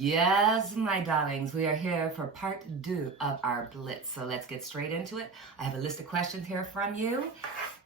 Yes, my darlings, we are here for part 2 of our Blitz. So let's get straight into it. I have a list of questions here from you,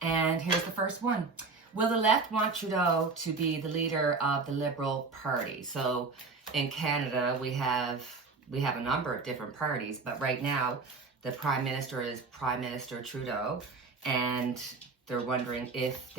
and here's the first one. Will the left want Trudeau to be the leader of the Liberal Party? So in Canada, we have a number of different parties, but right now the Prime Minister is Prime Minister Trudeau, and they're wondering if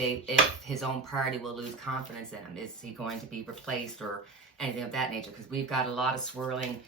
his own party will lose confidence in him. Is he going to be replaced or anything of that nature? Because we've got a lot of swirling.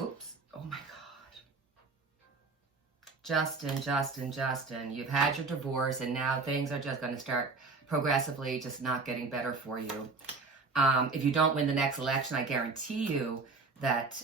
Oops. Oh my God. Justin, you've had your divorce and now things are just going to start progressively just not getting better for you. If you don't win the next election, I guarantee you that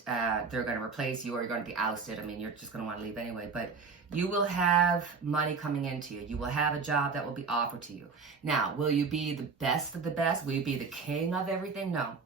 they're going to replace you or you're going to be ousted. I mean, you're just going to want to leave anyway. But you will have money coming into you. You will have a job that will be offered to you. Now, will you be the best of the best? Will you be the king of everything? No.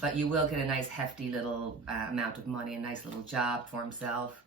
But you will get a nice hefty little amount of money, a nice little job for himself.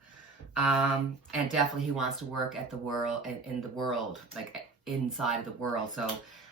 And definitely he wants to work at the world, in the world, like inside of the world. So,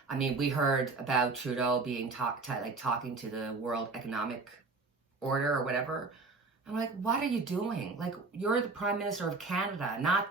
I mean, we heard about Trudeau being talking to the World Economic Order or whatever. I'm like, what are you doing? Like, you're the Prime Minister of Canada, not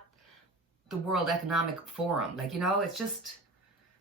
the World Economic Forum. Like, you know, it's just...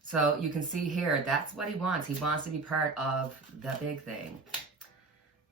So you can see here, that's what he wants. He wants to be part of the big thing.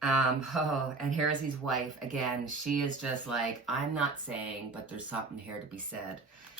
And here's his wife. Again, she is just like, I'm not saying, but there's something here to be said.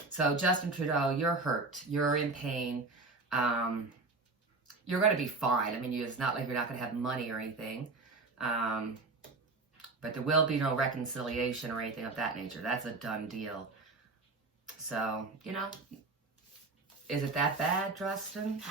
So Justin Trudeau, you're hurt. You're in pain. You're going to be fine. I mean, it's not like you're not going to have money or anything. But there will be no reconciliation or anything of that nature. That's a done deal. So, you know... Is it that bad, Justin?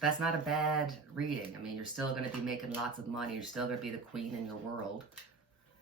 That's not a bad reading. I mean, you're still going to be making lots of money. You're still going to be the queen in your world.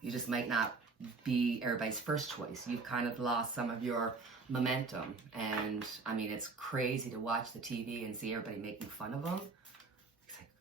You just might not be everybody's first choice. You've kind of lost some of your momentum. And, I mean, it's crazy to watch the TV and see everybody making fun of him.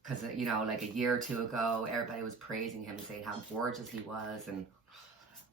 Because, you know, like a year or two ago, everybody was praising him and saying how gorgeous he was and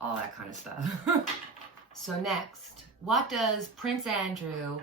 all that kind of stuff. So next, what does Prince Andrew...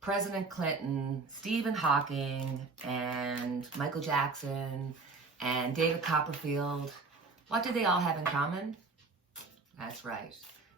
President Clinton, Stephen Hawking, and Michael Jackson, and David Copperfield, what did they all have in common? That's right.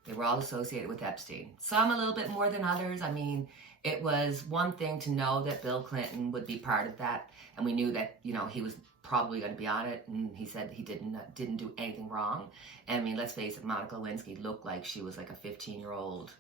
They were all associated with Epstein. Some a little bit more than others. I mean, it was one thing to know that Bill Clinton would be part of that, and we knew that, you know, he was probably going to be on it, and he said he didn't do anything wrong. And I mean, let's face it, Monica Lewinsky looked like she was like a 15-year-old.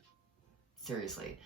Seriously.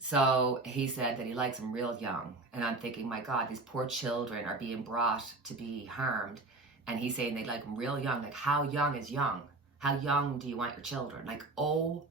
So he said that he likes them real young. And I'm thinking, my God, these poor children are being brought to be harmed. And he's saying they like them real young. Like, how young is young? How young do you want your children? Like, oh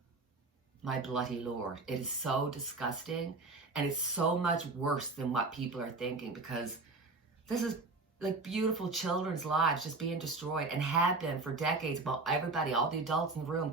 my bloody Lord. It is so disgusting. And it's so much worse than what people are thinking, because this is like beautiful children's lives just being destroyed, and have been for decades. Well, everybody, all the adults in the room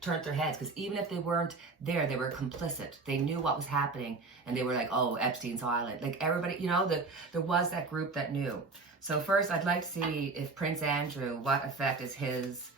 turned their heads, because even if they weren't there, they were complicit. They knew what was happening, and they were like, oh, Epstein's Island. Like everybody, you know, there was that group that knew. So first, I'd like to see if Prince Andrew, what effect is his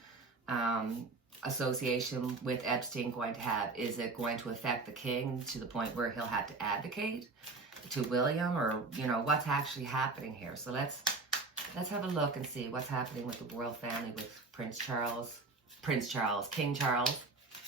association with Epstein going to have? Is it going to affect the king to the point where he'll have to advocate to William, or, you know, what's actually happening here? So let's have a look and see what's happening with the royal family, with King Charles,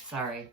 sorry,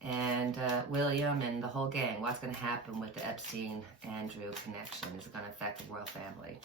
and William and the whole gang. What's going to happen with the Epstein-Andrew connection? Is it going to affect the royal family?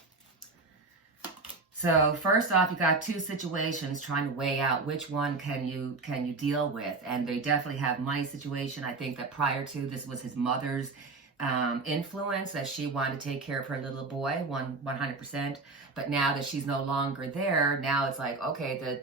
So first off, you got two situations trying to weigh out which one can you deal with, and they definitely have money situation. I think that prior to this was his mother's influence, that she wanted to take care of her little boy 100%. But now that she's no longer there, now it's like, okay,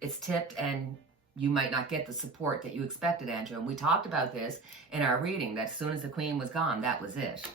it's tipped, and you might not get the support that you expected, Andrew. And we talked about this in our reading, that as soon as the queen was gone, that was it.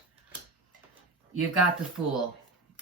You've got the fool.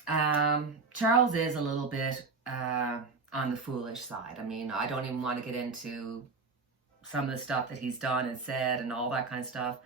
Charles is a little bit on the foolish side. I mean, I don't even want to get into some of the stuff that he's done and said and all that kind of stuff.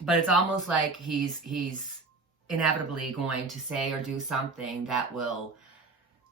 But it's almost like he's inevitably going to say or do something that will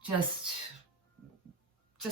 just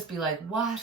be like, what?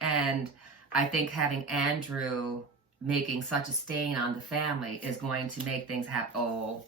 And I think having Andrew making such a stain on the family is going to make things happen. Oh,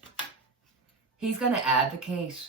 he's going to advocate.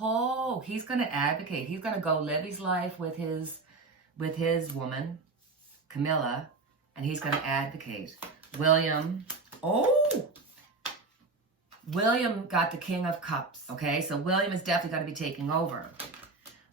Oh, he's going to advocate. He's going to go live his life with his woman, Camilla, and he's going to advocate. William. Oh! William got the King of Cups, okay? So William is definitely going to be taking over.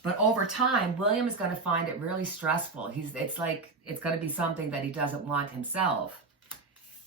But over time, William is going to find it really stressful. It's like it's going to be something that he doesn't want himself.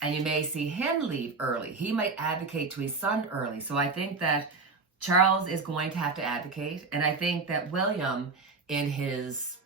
And you may see him leave early. He might advocate to his son early. So I think that Charles is going to have to advocate. And I think that William, in his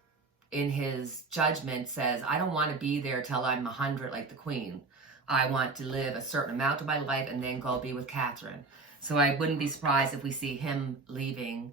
judgment, says, I don't want to be there till I'm 100 like the Queen. I want to live a certain amount of my life and then go be with Catherine. So I wouldn't be surprised if we see him leaving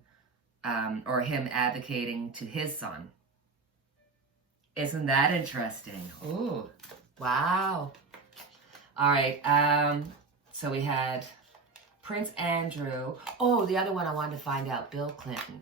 or him advocating to his son. Isn't that interesting? Ooh, wow. All right, so we had Prince Andrew. Oh, the other one I wanted to find out, Bill Clinton.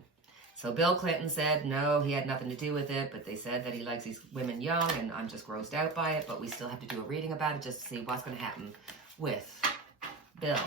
So Bill Clinton said no, he had nothing to do with it, but they said that he likes these women young, and I'm just grossed out by it, but we still have to do a reading about it just to see what's going to happen with Bill.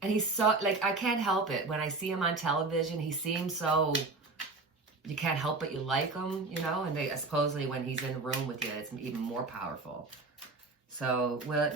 And he's so, like, I can't help it. When I see him on television, he seems so, you can't help but you like him, you know, and they supposedly when he's in the room with you, it's even more powerful. So, well,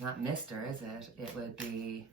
not Mr., is it? It would be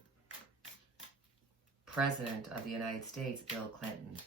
President of the United States, Bill Clinton.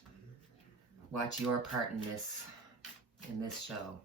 Watch your part in this show.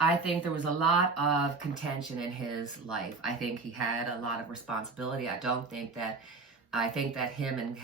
I think there was a lot of contention in his life. I think he had a lot of responsibility. I think that him and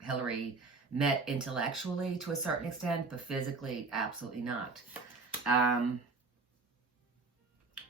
Hillary met intellectually to a certain extent, but physically, absolutely not.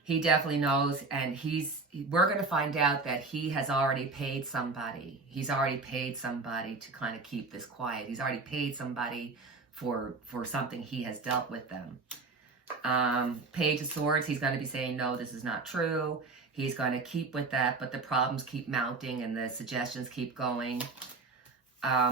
He definitely knows, and we're going to find out that he has already paid somebody. He's already paid somebody to kind of keep this quiet. He's already paid somebody for something he has dealt with them. Page of Swords, he's going to be saying, no, this is not true. He's going to keep with that, but the problems keep mounting and the suggestions keep going.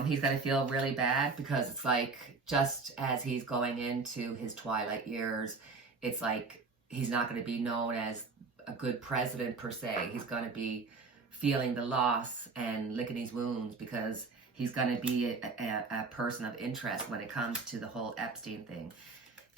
He's going to feel really bad because it's like just as he's going into his twilight years, it's like he's not going to be known as a good president per se. He's going to be feeling the loss and licking his wounds because he's going to be a person of interest when it comes to the whole Epstein thing.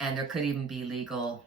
And there could even be legal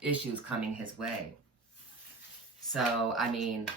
issues coming his way. So, I mean,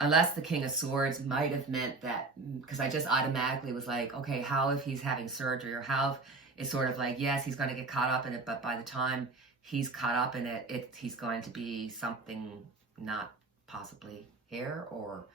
unless the King of Swords might have meant that, because I just automatically was like, okay, how if he's having surgery, or how if it's sort of like, yes, he's going to get caught up in it, but by the time he's caught up in it, he's going to be something not possibly hair or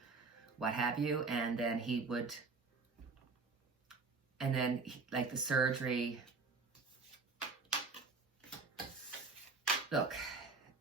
what have you, and then he would, and then like the surgery. Look,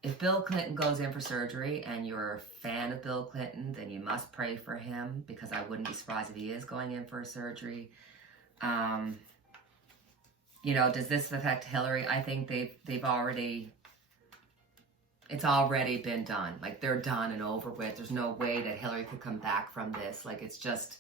if Bill Clinton goes in for surgery and you're a fan of Bill Clinton, then you must pray for him, because I wouldn't be surprised if he is going in for a surgery. You know, does this affect Hillary? I think they've already, it's already been done. Like, they're done and over with. There's no way that Hillary could come back from this. Like, it's just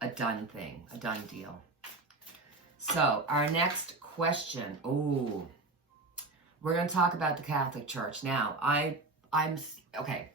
a done thing, a done deal. So, our next question. Ooh. We're going to talk about the Catholic Church. Now, I'm okay.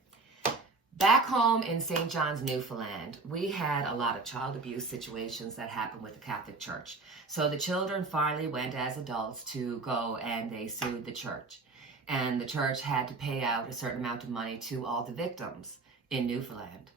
Back home in St. John's, Newfoundland, we had a lot of child abuse situations that happened with the Catholic Church. So the children finally went as adults to go and they sued the church. And the church had to pay out a certain amount of money to all the victims in Newfoundland.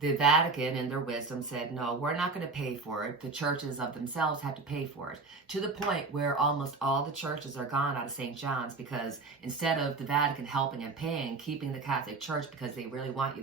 The Vatican, in their wisdom, said, no, we're not going to pay for it. The churches of themselves have to pay for it. To the point where almost all the churches are gone out of St. John's, because instead of the Vatican helping and paying, keeping the Catholic Church because they really want you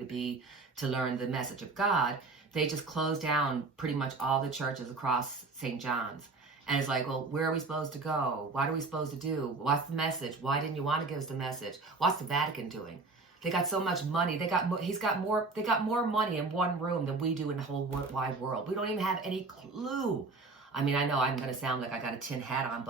to learn the message of God, they just closed down pretty much all the churches across St. John's. And it's like, well, where are we supposed to go? What are we supposed to do? What's the message? Why didn't you want to give us the message? What's the Vatican doing? They got so much money. They got more money in one room than we do in the whole wide world. We don't even have any clue. I mean, I know I'm going to sound like I got a tin hat on,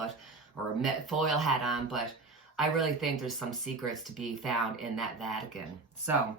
or a foil hat on, but I really think there's some secrets to be found in that Vatican. So,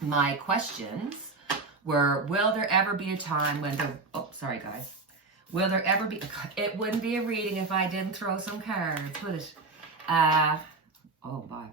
my questions were, will there ever be a time when Will there ever be, it wouldn't be a reading if I didn't throw some cards, would it? Oh boy,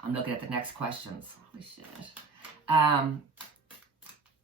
I'm looking at the next questions. Holy shit.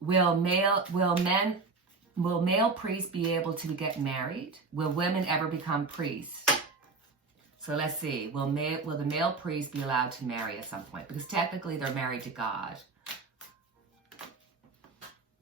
Will male priests be able to get married? Will women ever become priests? So let's see. Will the male priest be allowed to marry at some point? Because technically they're married to God.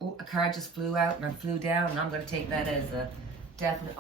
Oh, a card just flew out and flew down, and I'm going to take that as a definite.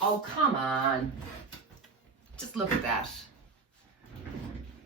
Oh, come on. Just look at that.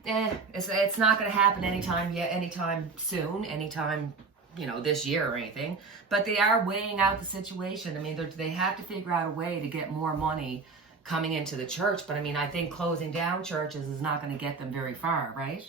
It's not going to happen anytime soon, anytime, this year or anything. But they are weighing out the situation. I mean, they have to figure out a way to get more money coming into the church. But I mean, I think closing down churches is not going to get them very far, right?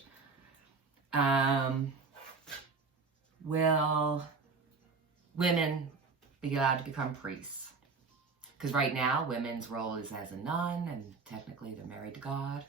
Will women be allowed to become priests? Because right now, women's role is as a nun, and technically they're married to God.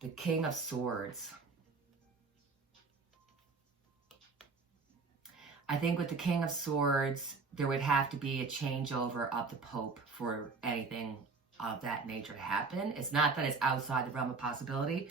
The King of Swords. I think with the King of Swords, there would have to be a changeover of the Pope for anything of that nature to happen. It's not that it's outside the realm of possibility,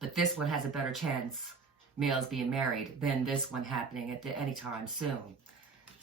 but this one has a better chance, males being married, than this one happening at any time soon.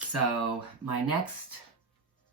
So my next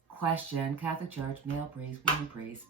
question, Catholic Church, male priest, women priest.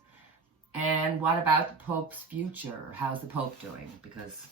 And what about the Pope's future? How's the Pope doing? Because,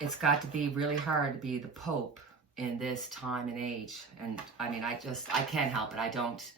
it's got to be really hard to be the Pope in this time and age. And I mean, I can't help it. I don't,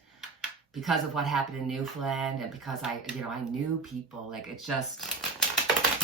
because of what happened in Newfoundland, and because I knew people, like, it's just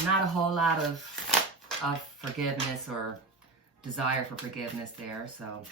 not a whole lot of forgiveness or desire for forgiveness there. So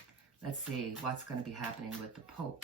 let's see what's going to be happening with the Pope.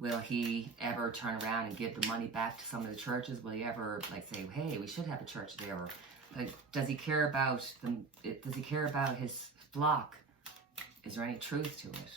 Will he ever turn around and give the money back to some of the churches? Will he ever say, hey, we should have a church there? Or does he care about them? Does he care about his flock? Is there any truth to it?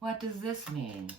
What does this mean?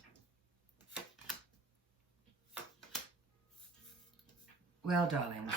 Well, darlings,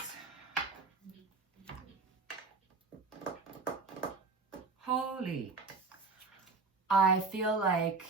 holy, I feel like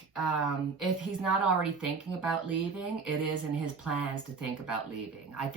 if he's not already thinking about leaving, it is in his plans to think about leaving. I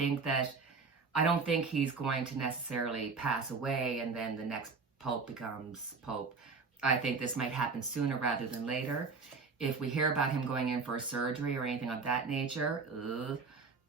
don't think he's going to necessarily pass away and then the next Pope becomes Pope. I think this might happen sooner rather than later. If we hear about him going in for a surgery or anything of that nature,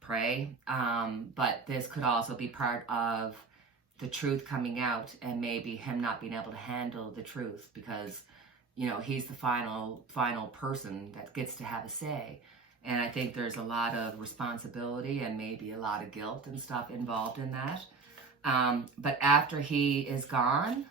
pray. But this could also be part of the truth coming out, and maybe him not being able to handle the truth because, he's the final person that gets to have a say. And I think there's a lot of responsibility and maybe a lot of guilt and stuff involved in that. But after he is gone,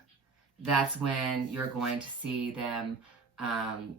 that's when you're going to see them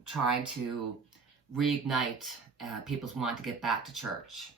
trying to reignite people's want to get back to church.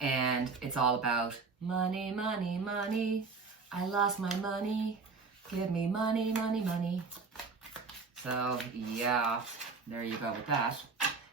And it's all about money, money, money. I lost my money. Give me money, money, money. So, yeah, there you go with that.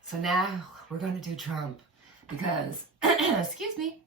So now we're going to do Trump because, excuse me,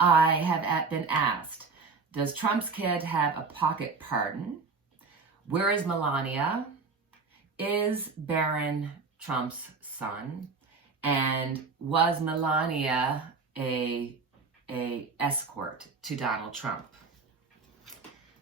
I have been asked, does Trump's kid have a pocket pardon? Where is Melania? Is Barron Trump's son? And was Melania a escort to Donald Trump?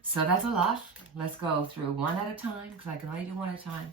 So that's a lot. Let's go through one at a time because I can only do one at a time.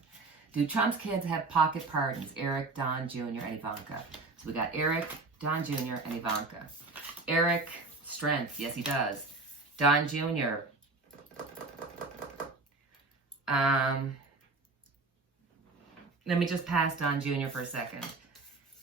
Do Trump's kids have pocket pardons? Eric, Don Jr., and Ivanka. So we got Eric, Don Jr., and Ivanka. Eric, strength. Yes, he does. Don Jr. Let me just pass Don Jr. for a second.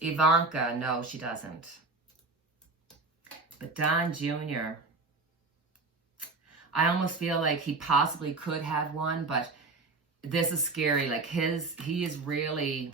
Ivanka, no, she doesn't. But Don Jr., I almost feel like he possibly could have one, but this is scary. Like he is really,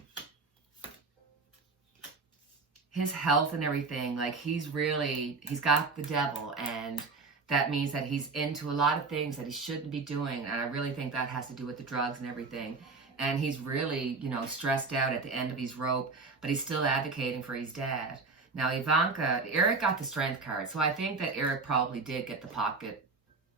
his health and everything, like he's got the devil, and that means that he's into a lot of things that he shouldn't be doing, and I really think that has to do with the drugs and everything. And he's really, you know, stressed out at the end of his rope, but he's still advocating for his dad. Now, Eric got the strength card, so I think that Eric probably did get the pocket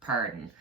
pardon.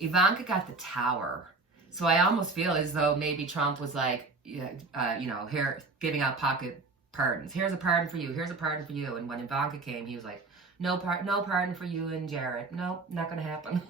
Ivanka got the tower. So I almost feel as though maybe Trump was like, you know, here, giving out pocket pardons. Here's a pardon for you. Here's a pardon for you. And when Ivanka came, he was like, no pardon for you and Jared. No, not going to happen.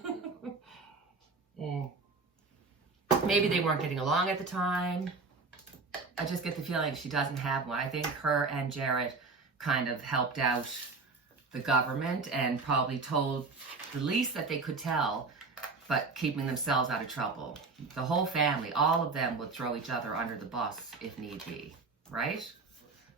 Maybe they weren't getting along at the time. I just get the feeling she doesn't have one. I think her and Jared kind of helped out the government and probably told the least that they could tell, but keeping themselves out of trouble. The whole family, all of them would throw each other under the bus if need be, right?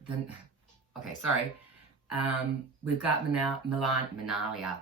Then, okay, sorry. We've got Melania.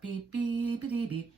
Beep, beep, beep, beep.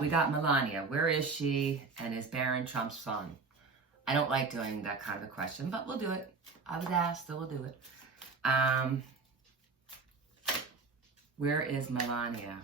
We got Melania. Where is she? And is Barron Trump's son? I don't like doing that kind of a question, but we'll do it. I was asked, so we'll do it. Where is Melania?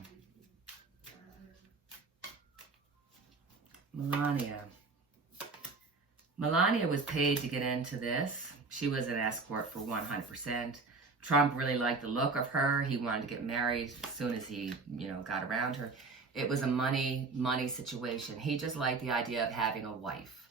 Melania was paid to get into this. She was an escort for 100%. Trump really liked the look of her. He wanted to get married as soon as he, you know, got around her. It was a money situation. He just liked the idea of having a wife.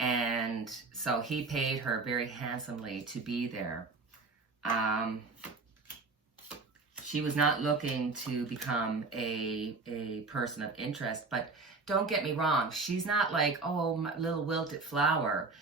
And so he paid her very handsomely to be there. She was not looking to become a person of interest, but don't get me wrong. She's not like, oh, my little wilted flower.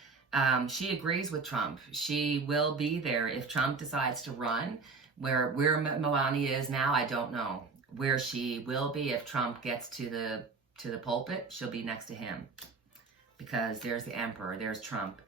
She agrees with Trump. She will be there if Trump decides to run. Where Melania is now, I don't know. Where she will be if Trump gets to the pulpit, she'll be next to him. Because there's the emperor, there's Trump.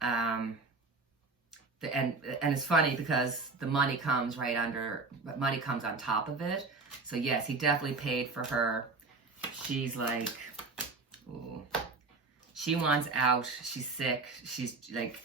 And it's funny because the money comes money comes on top of it. So yes, he definitely paid for her. She's like, ooh. She wants out. She's sick. She's like,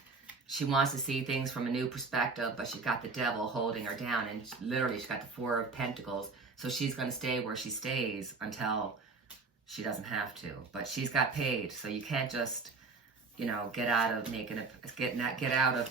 she wants to see things from a new perspective, but she's got the devil holding her down, and literally she's got the Four of Pentacles. So she's going to stay where she stays until she doesn't have to. But she's got paid, so you can't just, you know, get out of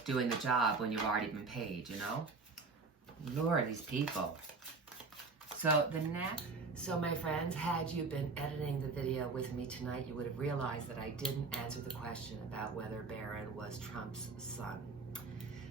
doing the job when you've already been paid. You know, Lord, these people. So my friends, had you been editing the video with me tonight, you would have realized that I didn't answer the question about whether Barron was Trump's son.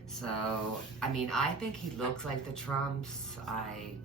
So, I mean, I think he looks like the Trumps. I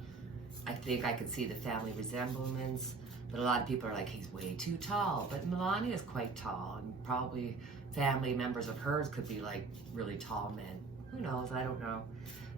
think I could see the family resemblance, but a lot of people are like, he's way too tall. But Melania is quite tall, and probably family members of hers could be like really tall men. Who knows? I don't know.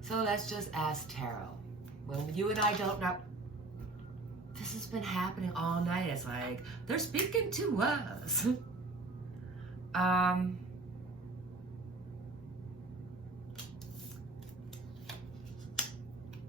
So let's just ask tarot. Well, you and I don't know. This has been happening all night. It's like, they're speaking to us.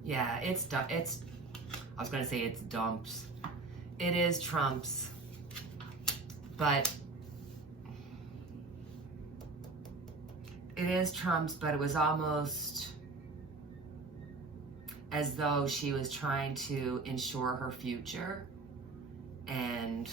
Yeah, I was going to say it's dumps. It is Trump's. But it was almost as though she was trying to ensure her future and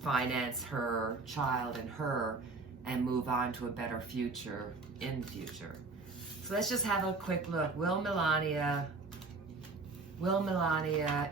finance her child and her and move on to a better future in the future. So let's just have a quick look. Will Melania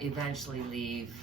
eventually leave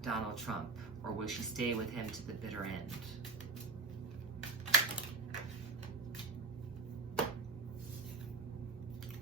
Donald Trump, or will she stay with him to the bitter end?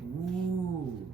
Ooh.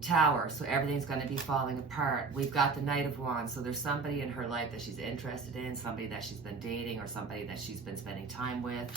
Tower, so everything's going to be falling apart. We've got the Knight of Wands, so there's somebody in her life that she's interested in, somebody that she's been dating, or somebody that she's been spending time with.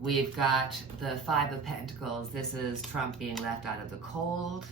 We've got the Five of Pentacles. This is Trump being left out of the cold.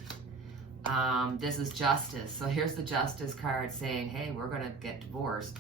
This is Justice. So here's the Justice card saying, hey, we're going to get divorced.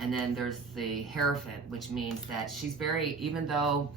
And then there's the Hierophant, which means that even though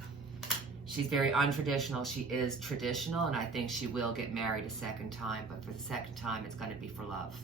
she's very untraditional, she is traditional, and I think she will get married a second time, but for the second time, it's going to be for love.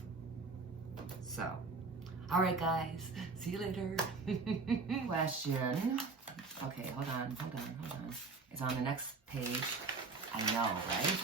So, all right, guys. See you later. Question. Okay, hold on. It's on the next page. I know, right?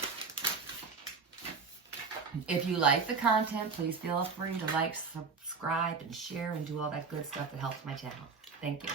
If you like the content, please feel free to like, subscribe, and share, and do all that good stuff that helps my channel. Thank you.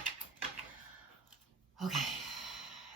Okay,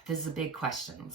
this is a big question.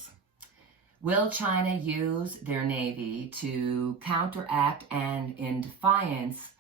Will China use their Navy to counteract and in defiance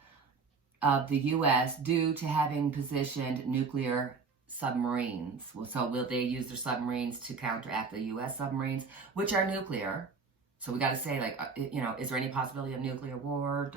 of the U.S. due to having positioned nuclear submarines? So will they use their submarines to counteract the U.S. submarines, which are nuclear? So we got to say, like, is there any possibility of nuclear war?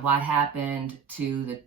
What happened to the,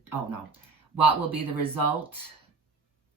what will be the result?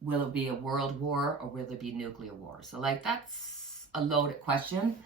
Will it be a world war or will it be nuclear war? So, like, that's a loaded question.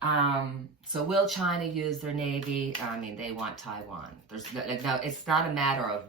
So will China use their Navy? I mean, they want Taiwan. No, it's not a matter of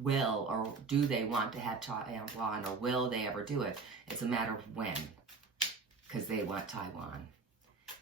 will or do they want to have Taiwan or will they ever do it. It's a matter of when, because they want Taiwan.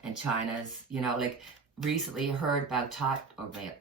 And China's, like recently I heard about,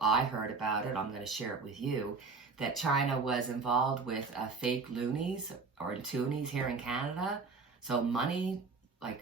I heard about it, I'm going to share it with you, that China was involved with fake loonies or toonies here in Canada. So money, like,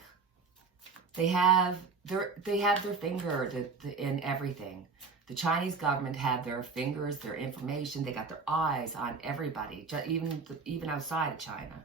they have their finger in everything. The Chinese government had their fingers, their information, they got their eyes on everybody, even outside of China.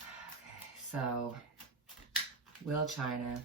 Okay, so will China?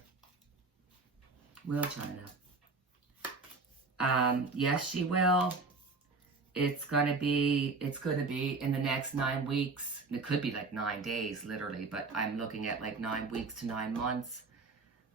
Yes, she will. It's gonna be in the next 9 weeks. It could be like 9 days, literally, but I'm looking at like 9 weeks to 9 months.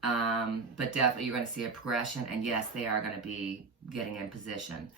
But definitely you're gonna see a progression, and yes, they are gonna be getting in position.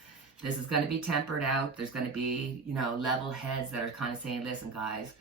This is gonna be tempered out. There's gonna be, level heads that are kind of saying, listen, guys,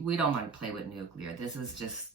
we don't want to play with nuclear. This is just,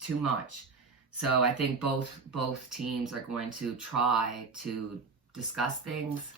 too much. So I think both teams are going to try to discuss things.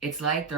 It's like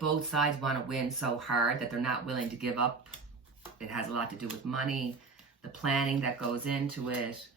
both sides want to win so hard that they're not willing to give up. It has a lot to do with money, the planning that goes into it.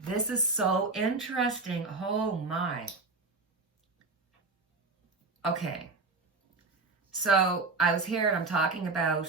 This is so interesting. Oh my. Okay. So I was here and I'm talking about,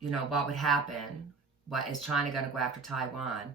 what would happen. What is China going to go after Taiwan?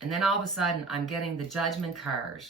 And then all of a sudden I'm getting the judgment card.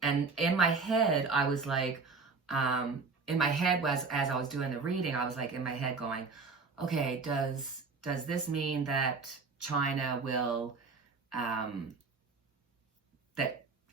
And in my head, I was like, as I was doing the reading, I was like in my head going, okay, does this mean that China will, that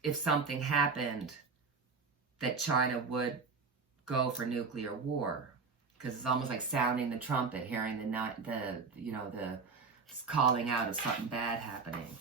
if something happened, that China would go for nuclear war? Because it's almost like sounding the trumpet, hearing the calling out of something bad happening.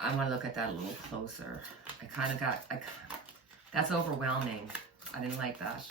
I want to look at that a little closer. That's overwhelming. I didn't like that.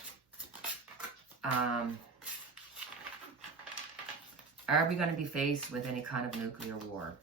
Are we going to be faced with any kind of nuclear war?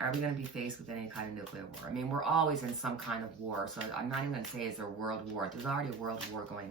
Are we going to be faced with any kind of nuclear war? I mean, we're always in some kind of war, so I'm not even going to say is there a world war. There's already a world war going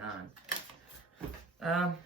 on.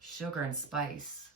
Sugar and spice.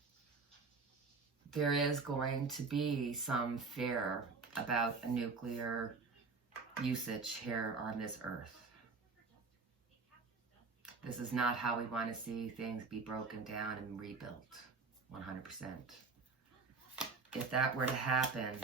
There is going to be some fear about a nuclear usage here on this earth. This is not how we want to see things be broken down and rebuilt, 100%. If that were to happen,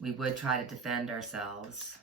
we would try to defend ourselves.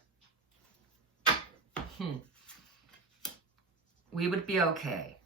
We would be okay.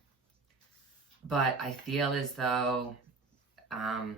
But I feel as though, how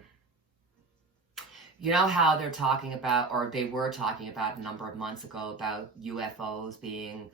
they're talking about, or they were talking about a number of months ago about UFOs being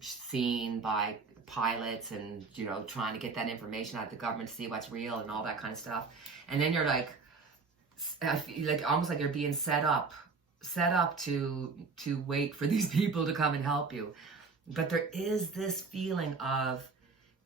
seen by pilots and, trying to get that information out of the government to see what's real and all that kind of stuff. And then you're like, I feel like almost like you're being set up to wait for these people to come and help you. But there is this feeling of,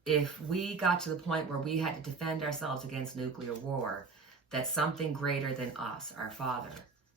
if we got to the point where we had to defend ourselves against nuclear war, that something greater than us, our father,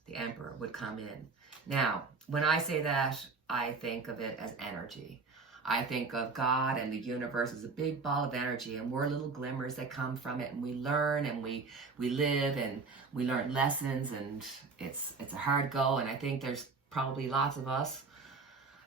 the emperor, would come in. Now, when I say that, I think of it as energy. I think of God and the universe as a big ball of energy, and we're little glimmers that come from it, and we learn, and we live, and we learn lessons, and it's a hard go, and I think there's probably lots of us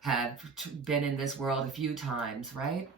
have been in this world a few times, right?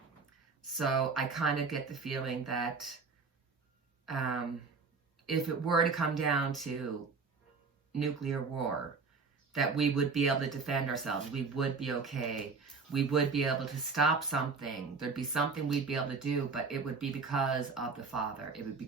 So I kind of get the feeling that if it were to come down to nuclear war, that we would be able to defend ourselves. We would be okay. We would be able to stop something. There'd be something we'd be able to do, but it would be because of the Father. It would be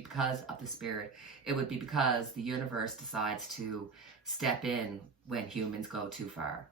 because of the Spirit. It would be because the universe decides to step in when humans go too far,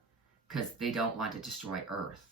because they don't want to destroy Earth,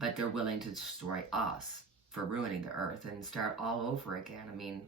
but they're willing to destroy us for ruining the Earth and start all over again. I mean,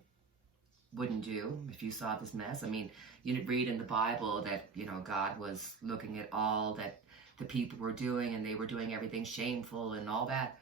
wouldn't you, if you saw this mess? I mean, you read in the Bible that, you know, God was looking at all that the people were doing, and they were doing everything shameful and all that.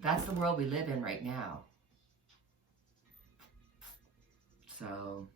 That's the world we live in right now. So,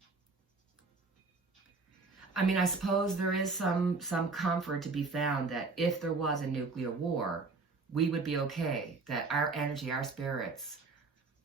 I mean, I suppose there is some comfort to be found that if there was a nuclear war, we would be okay. That our energy, our spirits,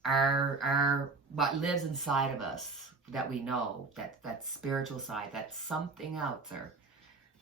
our what lives inside of us, that we know, that spiritual side, that's something out there,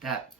that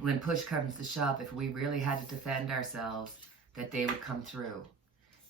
when push comes to shove, if we really had to defend ourselves, that they would come through,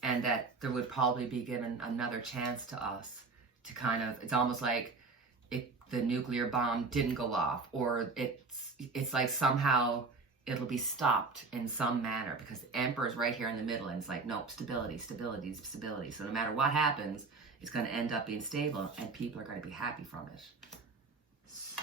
and that there would probably be given another chance to us to kind of, it's almost like the nuclear bomb didn't go off, or it's like somehow it'll be stopped in some manner, because the emperor's right here in the middle, and it's like, nope, stability, stability, stability. So no matter what happens, it's going to end up being stable, and people are going to be happy from it. So,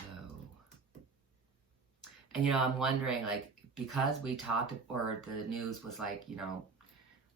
and you know, I'm wondering, like, because we talked, or the news was like, you know,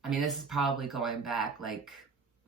I mean, this is probably going back like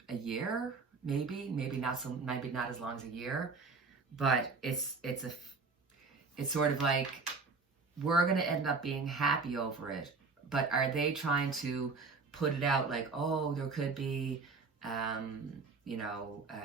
a year, maybe not as long as a year, but it's sort of like, we're going to end up being happy over it, but are they trying to put it out like, oh, there could be,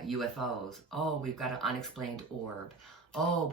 UFOs. Oh, we've got an unexplained orb. Oh,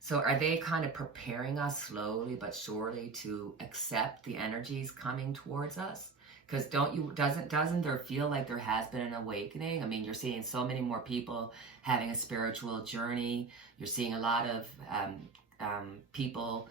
so are they kind of preparing us slowly but surely to accept the energies coming towards us? Because doesn't there feel like there has been an awakening? I mean, you're seeing so many more people having a spiritual journey. You're seeing a lot of people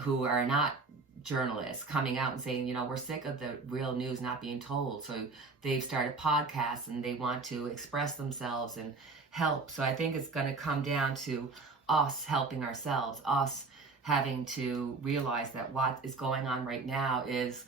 who are not journalists coming out and saying, you know, we're sick of the real news not being told. So they've started podcasts, and they want to express themselves and help. So I think it's going to come down to us helping ourselves, us having to realize that what is going on right now is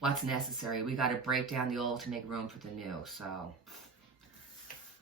what's necessary. We got to break down the old to make room for the new. So, all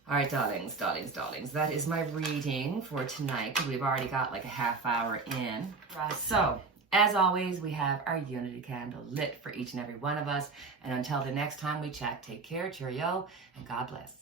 right, darlings, that is my reading for tonight. We've already got like a half hour in. So, as always, we have our unity candle lit for each and every one of us. And until the next time we chat, take care, cheerio, and God bless.